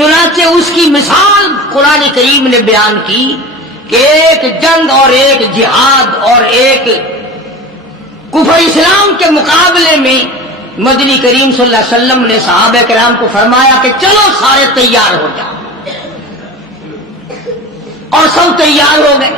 چنانچہ اس کی مثال قرآن کریم نے بیان کی کہ ایک جنگ اور ایک جہاد اور ایک کفر اسلام کے مقابلے میں مدنی کریم صلی اللہ علیہ وسلم نے صحابہ کرام کو فرمایا کہ چلو سارے تیار ہو جاؤ، اور سب تیار ہو گئے۔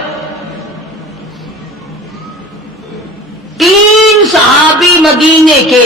3 صحابی مدینے کے،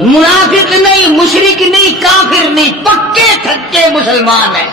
منافق نہیں، مشرک نہیں، کافر نہیں، پکے تھکے مسلمان ہیں،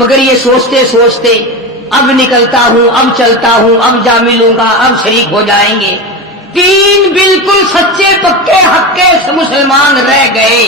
مگر یہ سوچتے سوچتے اب نکلتا ہوں، اب چلتا ہوں، اب جا ملوں گا، اب شریک ہو جائیں گے۔ 3 بالکل سچے پکے حقے مسلمان رہ گئے،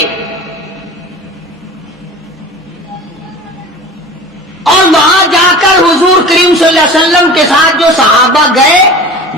اور وہاں جا کر حضور کریم صلی اللہ علیہ وسلم کے ساتھ جو صحابہ گئے،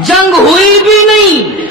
جنگ ہوئی بھی نہیں۔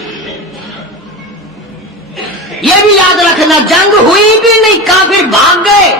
یہ بھی یاد رکھنا، جنگ ہوئی بھی نہیں، کافر بھاگ گئے۔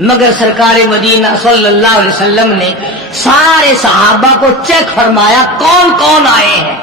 مگر سرکار مدینہ صلی اللہ علیہ وسلم نے سارے صحابہ کو چیک فرمایا کون کون آئے ہیں۔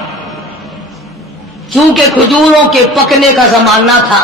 چونکہ کھجوروں کے پکنے کا زمانہ تھا،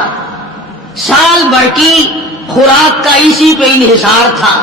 سال بھر کی خوراک کا اسی پہ انحصار تھا،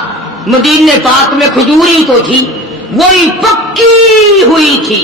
مدینے پاک میں کھجور ہی تو تھی، وہی پکی ہوئی تھی۔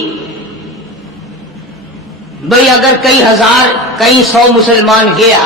بھئی اگر کئی ہزار کئی 100 مسلمان گیا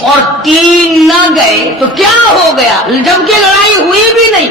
اور 3 نہ گئے تو کیا ہو گیا؟ جبکہ لڑائی ہوئی بھی نہیں،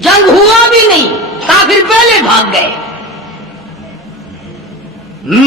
جنگ ہوا بھی نہیں، کافر پہلے بھاگ گئے۔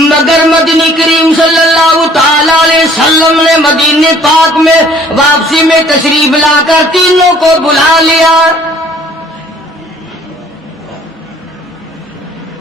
مگر مدنی کریم صلی اللہ تعالی علیہ وسلم نے مدینے پاک میں واپسی میں تشریف لا کر تینوں کو بلا لیا۔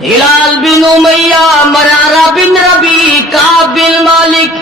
ہلال بن امیہ، مرارہ بن ربیع، کعب بن مالک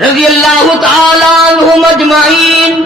رضی اللہ تعالی عنہم اجمعین،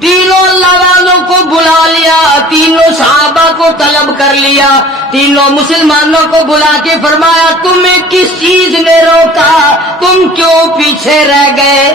تینوں اللہ والوں کو بلا لیا، تینوں صحابہ کو طلب کر لیا، تینوں مسلمانوں کو بلا کے فرمایا تمہیں کس چیز نے روکا، تم کیوں پیچھے رہ گئے؟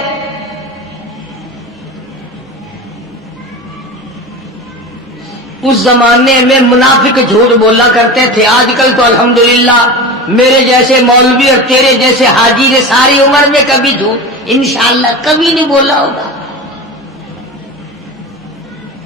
اس زمانے میں منافق جھوٹ بولا کرتے تھے، آج کل تو الحمدللہ میرے جیسے مولوی اور تیرے جیسے حاجی نے ساری عمر میں کبھی جھوٹ انشاءاللہ کبھی نہیں بولا ہوگا۔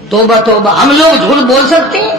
توبہ توبہ، ہم لوگ جھوٹ بول سکتے ہیں؟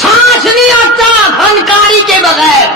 سانس نہیں آتا فنکاری کے بغیر۔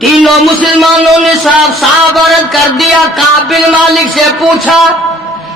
تینوں مسلمانوں نے صاف صاف عرض کر دیا، کعب بن مالک سے پوچھا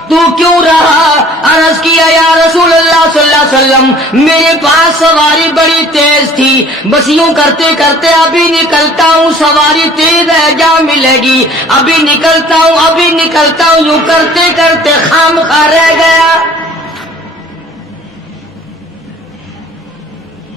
تو کیوں رہا؟ عرض کیا یا رسول اللہ صلی اللہ علیہ وسلم میرے پاس سواری بڑی تیز تھی، بس یوں کرتے کرتے ابھی نکلتا ہوں، سواری تیز ہے جا ملے گی، ابھی نکلتا ہوں ابھی نکلتا ہوں، یوں کرتے کرتے خامخواہ رہ گیا۔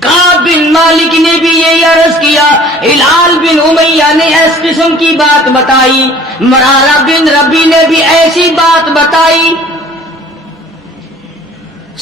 کعب بن مالک نے بھی یہی عرض کیا، ہلال بن امیہ نے اس قسم کی بات بتائی، مرارہ بن ربیع نے بھی ایسی بات بتائی۔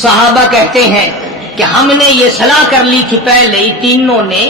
صحابہ کہتے ہیں کہ ہم نے یہ صلاح کر لی تھی پہلے ہی تینوں نے،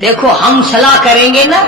دیکھو ہم صلاح کریں گے نا،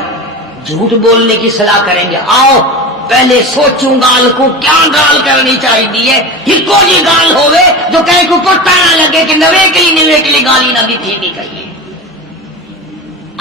جھوٹ بولنے کی صلاح کریں گے، آؤ پہلے سوچوں گال کو کیا گال کرنی چاہیے، ہکو جی گال ہوئے جو کہیں کو پتہ نہ لگے کہ نوے کے لیے گالی نہ بھی تھی نہیں کہیے۔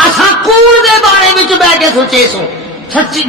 اسا کوڑ دے بارے وچ بیٹھ کے سوچے سو، سچی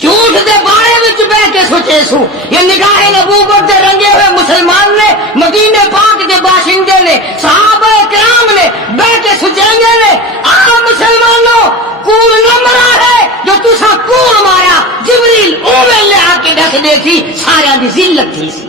جھوٹ دے بارے وچ بیٹھ کے سوچے سو، یہ نگاہ نبوت دے رنگے ہوئے مسلمان نے، مدینے پاک دے باشندے نے، صحابہ کرام نے بیٹھ کے سوچیں گے آ مسلمانوں کوڑ نہ مرا ہے جو تسا کوڑ مارا، جبریل اوے لے آ کے دس دے سی، سارا دی ذلت تھی سی،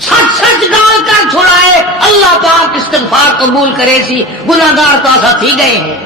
سچ سچ گال کر چھڑائے، اللہ پاک استغفار قبول کرے سی، گناہگار تو ایسا تھی گئے ہیں۔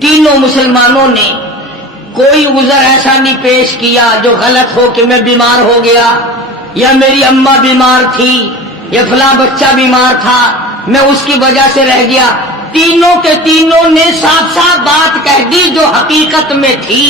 تینوں مسلمانوں نے کوئی عذر ایسا نہیں پیش کیا جو غلط ہو کہ میں بیمار ہو گیا، یا میری اماں بیمار تھی، یا فلاں بچہ بیمار تھا میں اس کی وجہ سے رہ گیا۔ تینوں کے تینوں نے صاف صاف بات کہہ دی جو حقیقت میں تھی،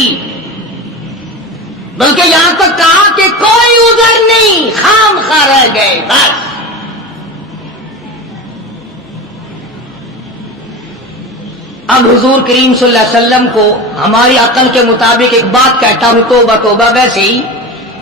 بلکہ یہاں تک کہا کہ کوئی عذر نہیں، خام خواہ رہ گئے بس۔ اب حضور کریم صلی اللہ علیہ وسلم کو ہماری عقل کے مطابق ایک بات کہتا ہوں، توبہ توبہ، ویسے ہی